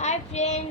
Hi friend,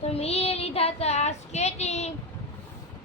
तो मैं लीधा था स्केटिंग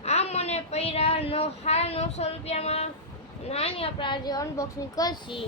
आ મને પૈરા 950 રૂપિયામાં નાની આપણે આજે અનબોક્સિંગ કરશી.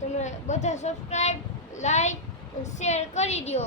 તમે બધા સબસ્ક્રાઇબ, લાઈક અને શેર કરી દો.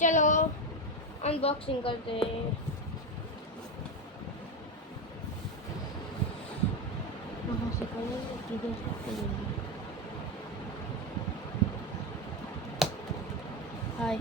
ચલો अनबॉक्सिंग करते हैं. वहाँ से करेंगे, किधर से करेंगे. हाय,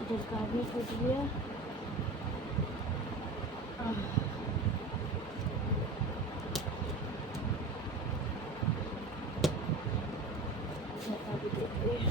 इधर का भी टूट गया. इधर का भी टूट गया.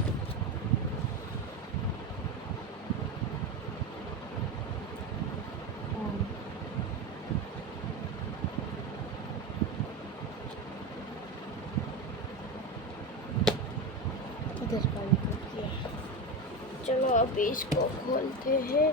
इधर का भी टूट गया. चलो अभी इसको खोलते हैं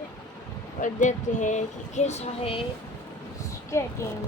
और देखते हैं कि कैसा है स्केटिंग.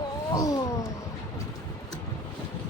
ओह,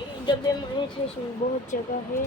ये डब्बे में है, इसमें बहुत जगह है.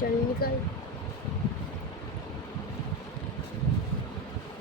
चल निकल.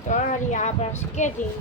तो यहाँ पर स्केटिंग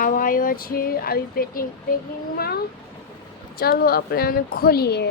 આવ્યો છે આવી પેકિંગમાં. ચાલો આપણે આને ખોલીએ.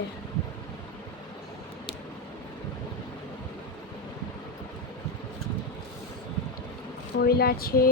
ખોલ્યા છે.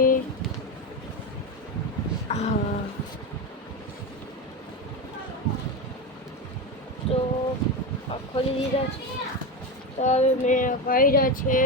તો ખોલી દીધા છે. તો હવે મેં કાઢ્યા છે.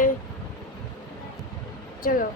चलो,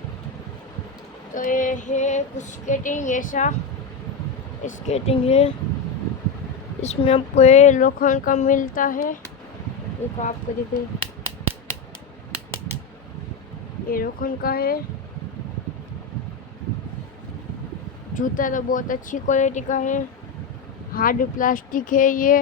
तो ये है कुछ स्केटिंग, ऐसा स्केटिंग है. इसमें आपको ये लोखंड का मिलता है. देखो आपको दिखे, ये लोखंड का है. जूता तो बहुत अच्छी क्वालिटी का है. हार्ड प्लास्टिक है ये.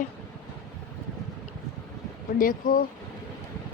और देखो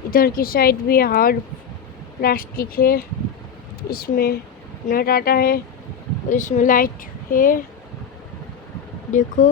इधर की साइड भी हार्ड प्लास्टिक है. इसमें नट आता है और इसमें लाइट है. देखो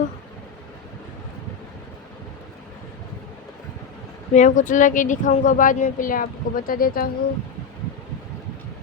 मैं आपको चला के दिखाऊंगा बाद में, पहले आपको बता देता हूँ.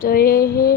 तो ये है,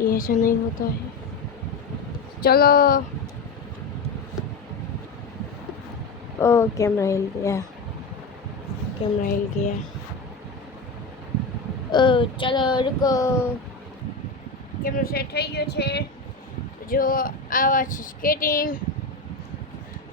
ये ऐसा नहीं होता है. चलो. ओ कैमरा हिल गया, कैमरा हिल गया. चलो रुको, कैमरा सेट થઈ ગયો છે. જો આવા છે સ્કેટિંગ.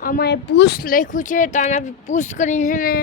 આમાં એ પુશ લખ્યું છે, તો આને આપણે પુશ કરીને છે ને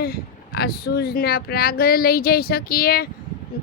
આ શૂઝને આપણે આગળ લઈ જઈ શકીએ,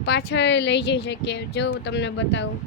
પાછળ લઈ જઈ શકીએ. જો તમને બતાવું,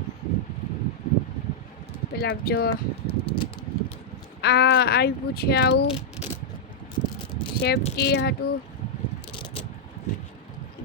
પેલા જો આ આવ્યું છે આવું સેફટી હાટું.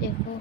देखो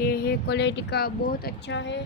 ये है, क्वालिटी का बहुत अच्छा है.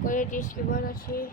क्वालिटी इसकी बहुत अच्छी है.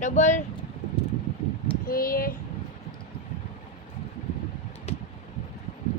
डबल है ये.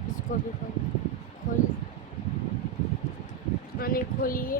इसको भी खोल आने खोलिए.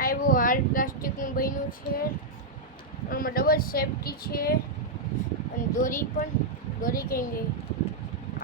આ वो हार्ड प्लास्टिकનું બન્યું છે. આમાં ડબલ સેફટી છે અને દોરી પણ, દોરી ક્યાં ગઈ?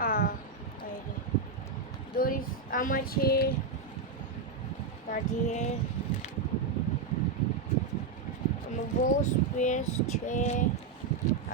આ દોરી આમાં છે, કાઢીએ. આમાં બહુ સ્પેસ છે.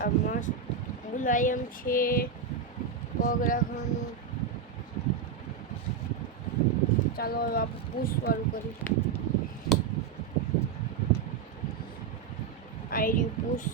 આ મસ્ત મુલાયમ છે પગ રાખવાનું. ચાલો હવે આપણે પુશ વાળું કરીએ. आई पुश,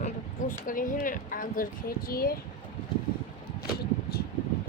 हम पुश करें है ना, आगर खींचिए.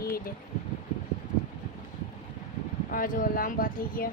ये देखो आज वो लांबा થઈ ગયા.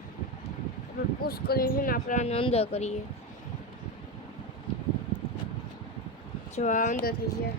આપણે પુશ કરીને છે ને આપણે અંદર કરીએ. જો આ અંદર થઈ ગયા.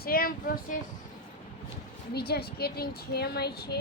સેમ પ્રોસેસ બીજા સ્કેટિંગ છે એમાંય છે.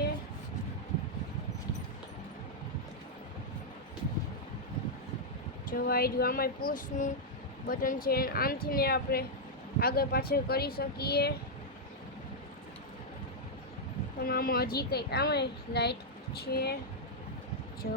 જો આઈડ્યું આમાં પુશનું બટન છે, આનાથી ને આપણે આગળ પાછળ કરી શકીએ. પણ આમાં હજી કંઈક આવે લાઈટ છે જો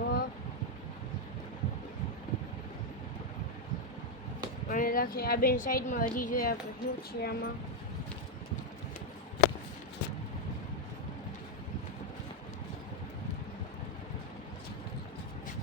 અને રાખીએ આ બેન સાઈડમાં હજી જોઈએ આપણે શું છે આમાં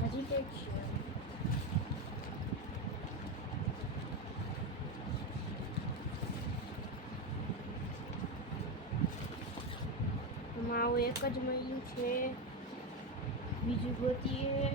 હજી કંઈક છે આમાં આવું એક જ મળ્યું છે બીજું ગોતીએ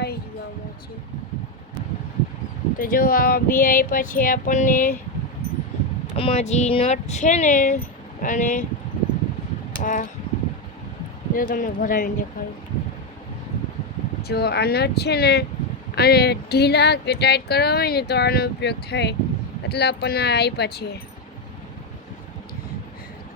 આવી જવામાં છે તો જો આ બે આપ્યા છે આપણને આમાં જે નટ છે ને અને આ જો તમને ભરાવીને દેખાડું જો આ નટ છે ને આને ઢીલા કે ટાઈટ કરવા હોય ને તો આનો ઉપયોગ થાય એટલે આપણને આ આપ્યા છે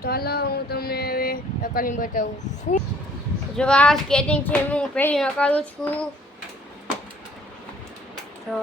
તો હાલો હું તમને હવે નકાલી બતાવું જો આ સ્કેટિંગ છે હું પહેરી નકારું છું જો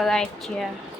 લાઈટ છે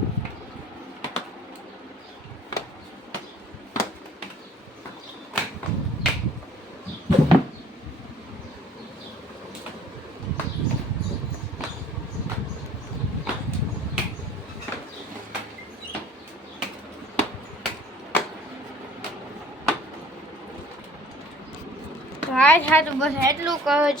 હા તો બસ એટલું કહો જ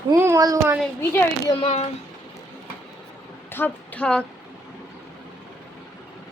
હું મળું અને બીજા વિડીયોમાં ઠપ ઠક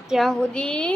ત્યાં સુધી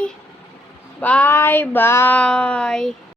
બાય બાય